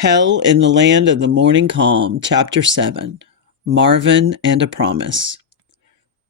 Hell in the Land of the Morning Calm, Chapter 7, Marvin and a Promise.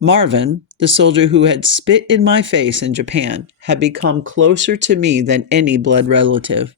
Marvin, the soldier who had spit in my face in Japan, had become closer to me than any blood relative.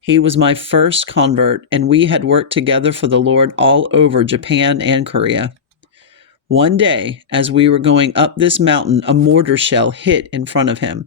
He was my first convert, and we had worked together for the Lord all over Japan and Korea. One day, as we were going up this mountain, a mortar shell hit in front of him.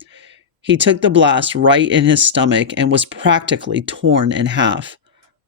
He took the blast right in his stomach and was practically torn in half.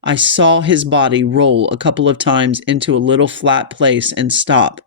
I saw his body roll a couple of times into a little flat place and stop.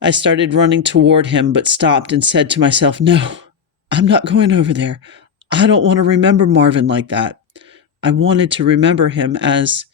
I started running toward him, but stopped and said to myself, "No, I'm not going over there. I don't want to remember Marvin like that." I wanted to remember him as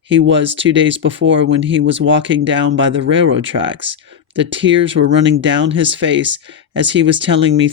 he was 2 days before when he was walking down by the railroad tracks. The tears were running down his face as he was telling me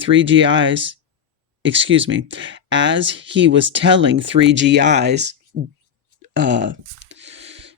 as he was telling 3GIs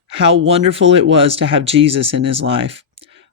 how wonderful it was to have Jesus in his life.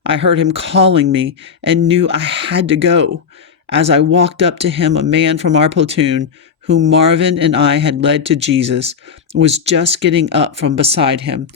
I heard him calling me and knew I had to go. As I walked up to him, a man from our platoon, whom Marvin and I had led to Jesus, was just getting up from beside him.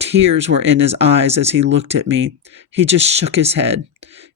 Tears were in his eyes as he looked at me. He just shook his head.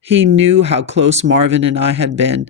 He knew how close Marvin and I had been.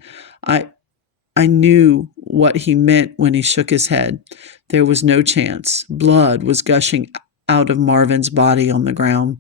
I knew what he meant when he shook his head. There was no chance. Blood was gushing out of Marvin's body on the ground.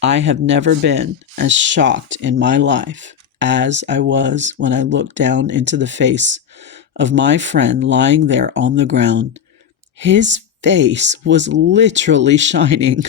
I have never been as shocked in my life as I was when I looked down into the face of my friend lying there on the ground. His face was literally shining.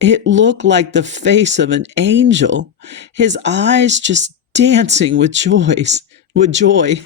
It looked like the face of an angel, his eyes just dancing with joy.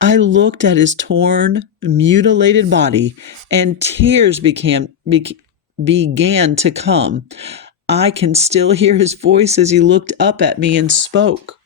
I looked at his torn, mutilated body, and tears began to come. I can still hear his voice as he looked up at me and spoke.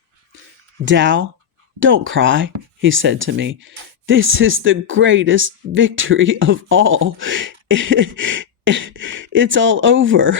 "Dal, don't cry," he said to me. "This is the greatest victory of all. It's all over.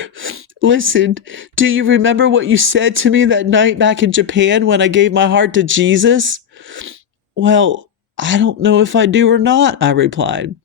Listen, do you remember what you said to me that night back in Japan when I gave my heart to Jesus?" "Well, I don't know if I do or not," I replied.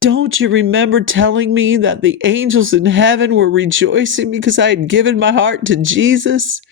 "Don't you remember telling me that the angels in heaven were rejoicing because I had given my heart to Jesus?"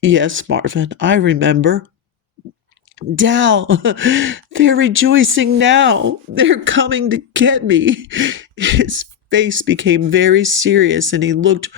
"Yes, Marvin, I remember." "Dal, they're rejoicing now. They're coming to get me." His face became very serious and he looked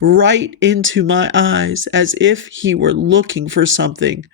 right into my eyes as if he were looking for something.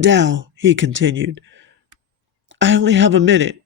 "Dal," he continued, "I only have a minute.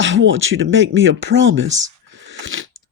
I want you to make me a promise."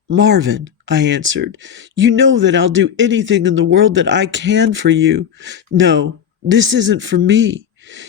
"Marvin," I answered, "you know that I'll do anything in the world that I can for you." "No, this isn't for me.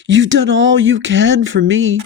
You've done all you can for me.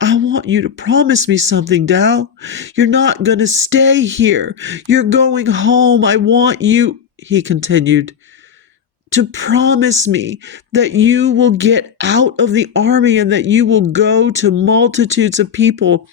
I want you to promise me something, Dal. You're not going to stay here. You're going home. I want you," he continued, "to promise me that you will get out of the army and that you will go to multitudes of people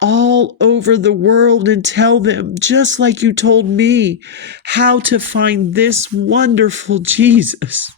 all over the world and tell them, just like you told me, how to find this wonderful Jesus."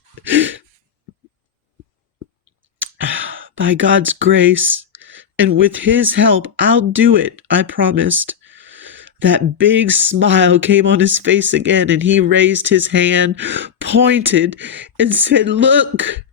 "By God's grace and with his help, I'll do it," I promised. That big smile came on his face again, and he raised his hand, pointed, and said, "Look."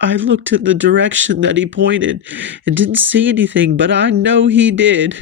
I looked in the direction that he pointed and didn't see anything, but I know he did.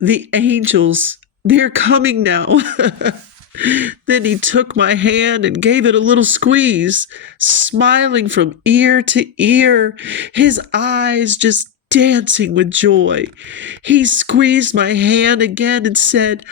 The angels, they're coming now. Then he took my hand and gave it a little squeeze, smiling from ear to ear, his eyes just dancing with joy. He squeezed my hand again and said,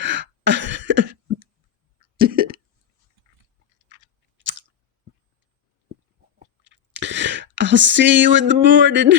"I'll see you in the morning."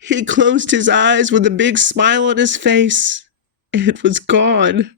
He closed his eyes with a big smile on his face. It was gone.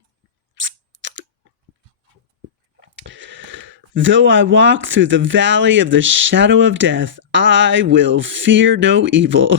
"Though I walk through the valley of the shadow of death, I will fear no evil,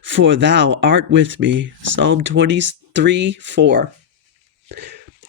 for thou art with me." Psalm 23:4.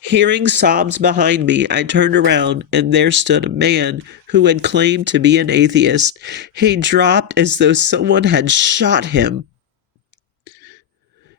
Hearing sobs behind me, I turned around, and there stood a man who had claimed to be an atheist. He dropped as though someone had shot him.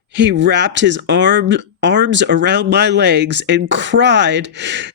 He wrapped his arms around my legs and cried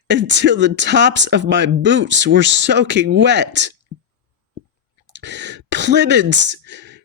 until the tops of my boots were soaking wet. "Plemmons,"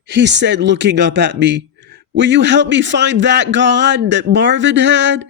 he said, looking up at me, "will you help me find that God that Marvin had?"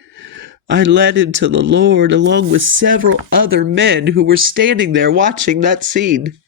I led him to the Lord along with several other men who were standing there watching that scene.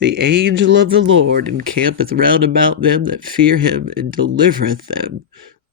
"The angel of the Lord encampeth round about them that fear him and delivereth them."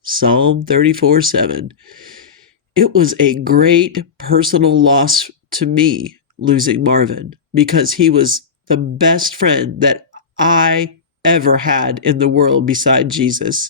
Psalm 34:7. It was a great personal loss to me losing Marvin, because he was the best friend that I ever had in the world beside Jesus.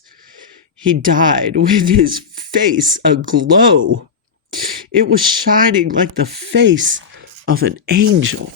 He died with his face aglow. It was shining like the face of an angel.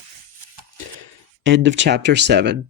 End of chapter 7.